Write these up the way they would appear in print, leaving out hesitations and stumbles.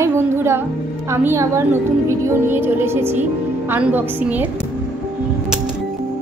High বন্ধুরা, আমি আবার নতুন ভিডিও নিয়ে চলে এসেছি আনবক্সিংয়ের।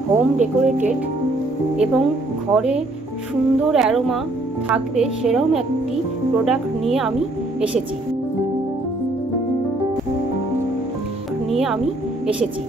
হোম ডেকোরেটেড এবং ঘরে সুন্দর অ্যারোমা থাকবে সেরকম একটি প্রোডাক্ট নিয়ে আমি এসেছি।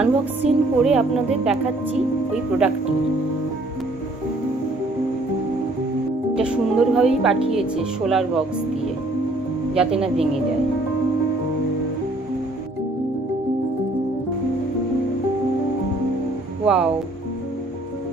আনবক্সিং করে আপনাদের দেখাচ্ছি ওই প্রোডাক্টটি। এটা সুন্দরভাবেই পাঠিয়েছে সোলার বক্স দিয়ে, যাতে না ভেঙে যায়। ওয়াও,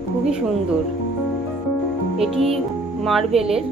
খুবই সুন্দর। এটি মার্বেলের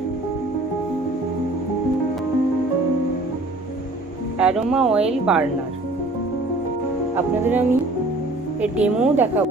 অ্যারোমা অয়েল বার্নার। আপনাদের আমি এর ডেমো দেখাবো।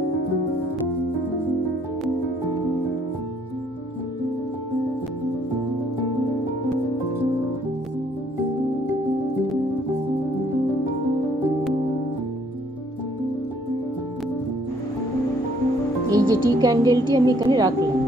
এই যে টি ক্যান্ডেলটি আমি এখানে রাখলাম।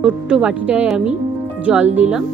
ছোট্ট বাটিটায় আমি জল দিলাম।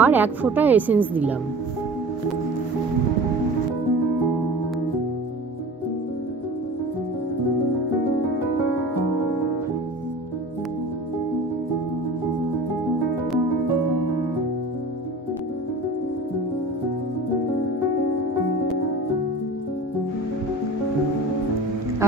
আর 1 ফোঁটা এসেন্স দিলাম।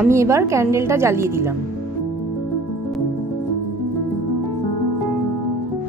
আমি এবার ক্যান্ডেলটা জ্বালিয়ে দিলাম।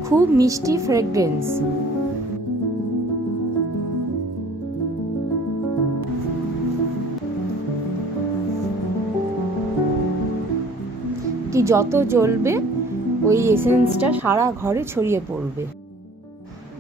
খুব মিষ্টি ফ্রেগ্রেন্স। যত জ্বলবে ওই এসেন্সটা সারা ঘরে ছড়িয়ে পড়বে,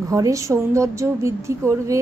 ঘরের সৌন্দর্য বৃদ্ধি করবে,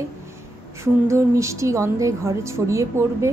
সুন্দর মিষ্টি গন্ধে ঘরে ছড়িয়ে পড়বে।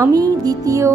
আমি দ্বিতীয়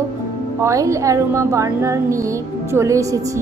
অয়েল অ্যারোমা বার্নার নিয়ে চলে এসেছি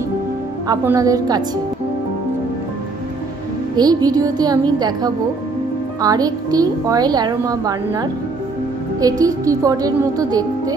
আপনাদের কাছে। এই ভিডিওতে আমি দেখাবো আরেকটি অয়েল অ্যারোমা বার্নার। এটি টিপটের মতো দেখতে,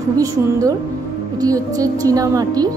খুবই সুন্দর। এটি হচ্ছে চীনামাটির।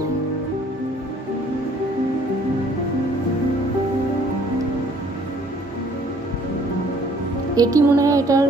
এটি মনে হয় এটার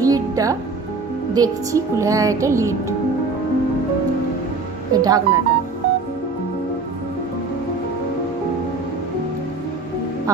লিডটা দেখছি, হ্যাঁ এটা লিড, এই ঢাকনাটা।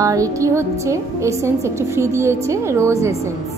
আর এটি হচ্ছে এসেন্স, একটি ফ্রি দিয়েছে রোজ এসেন্স।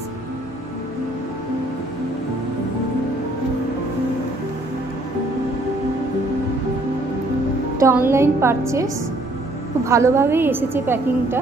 এটা অনলাইন পারচেস, খুব ভালোভাবেই এসেছে প্যাকিংটা,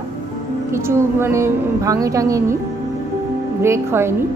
কিছু মানে ভাঙে টাঙেনি, ব্রেক হয়নি,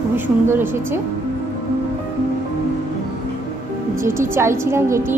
খুবই সুন্দর এসেছে। যেটি চাইছিলাম, যেটি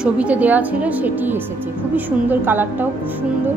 ছবিতে দেওয়া ছিল সেটি এসেছে। খুবই সুন্দর, কালারটাও খুব সুন্দর,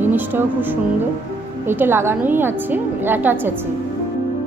জিনিসটাও খুব সুন্দর। এটা লাগানোই আছে, অ্যাটাচ আছে।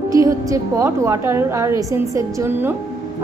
এটি হচ্ছে পট ওয়াটার আর এসেন্সের জন্য,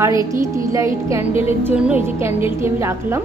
আর এটি টি লাইট ক্যান্ডেলের জন্য এই যে ক্যান্ডেলটি আমি রাখলাম,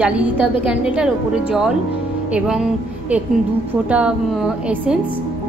জ্বালিয়ে দিতে হবে ক্যান্ডেলটার ওপরে জল এবং 2 ফোঁটা এসেন্স,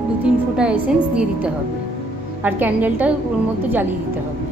2-3 ফোঁটা এসেন্স দিয়ে দিতে হবে আর ক্যান্ডেলটা ওর মধ্যে জ্বালিয়ে দিতে হবে।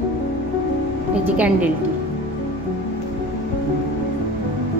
এই যে ক্যান্ডেলটি,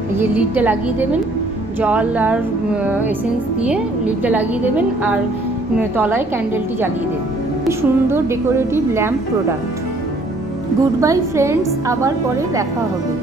এই যে লিডটা লাগিয়ে দেবেন, জল আর এসেন্স দিয়ে লিডটা লাগিয়ে দেবেন আর তলায় ক্যান্ডেলটি জ্বালিয়ে দেবেন। সুন্দর decorative lamp product. Good bye friends, আবার পরে দেখা হবে।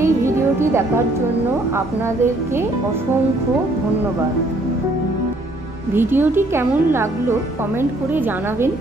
এই ভিডিওটি দেখার জন্য আপনাদেরকে অসংখ্য ধন্যবাদ। ভিডিওটি কেমন লাগলো কমেন্ট করে জানাবেন।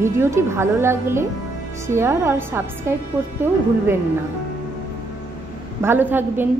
ভিডিওটি ভালো লাগলে শেয়ার আর সাবস্ক্রাইব করতেও ভুলবেন না। ভালো থাকবেন।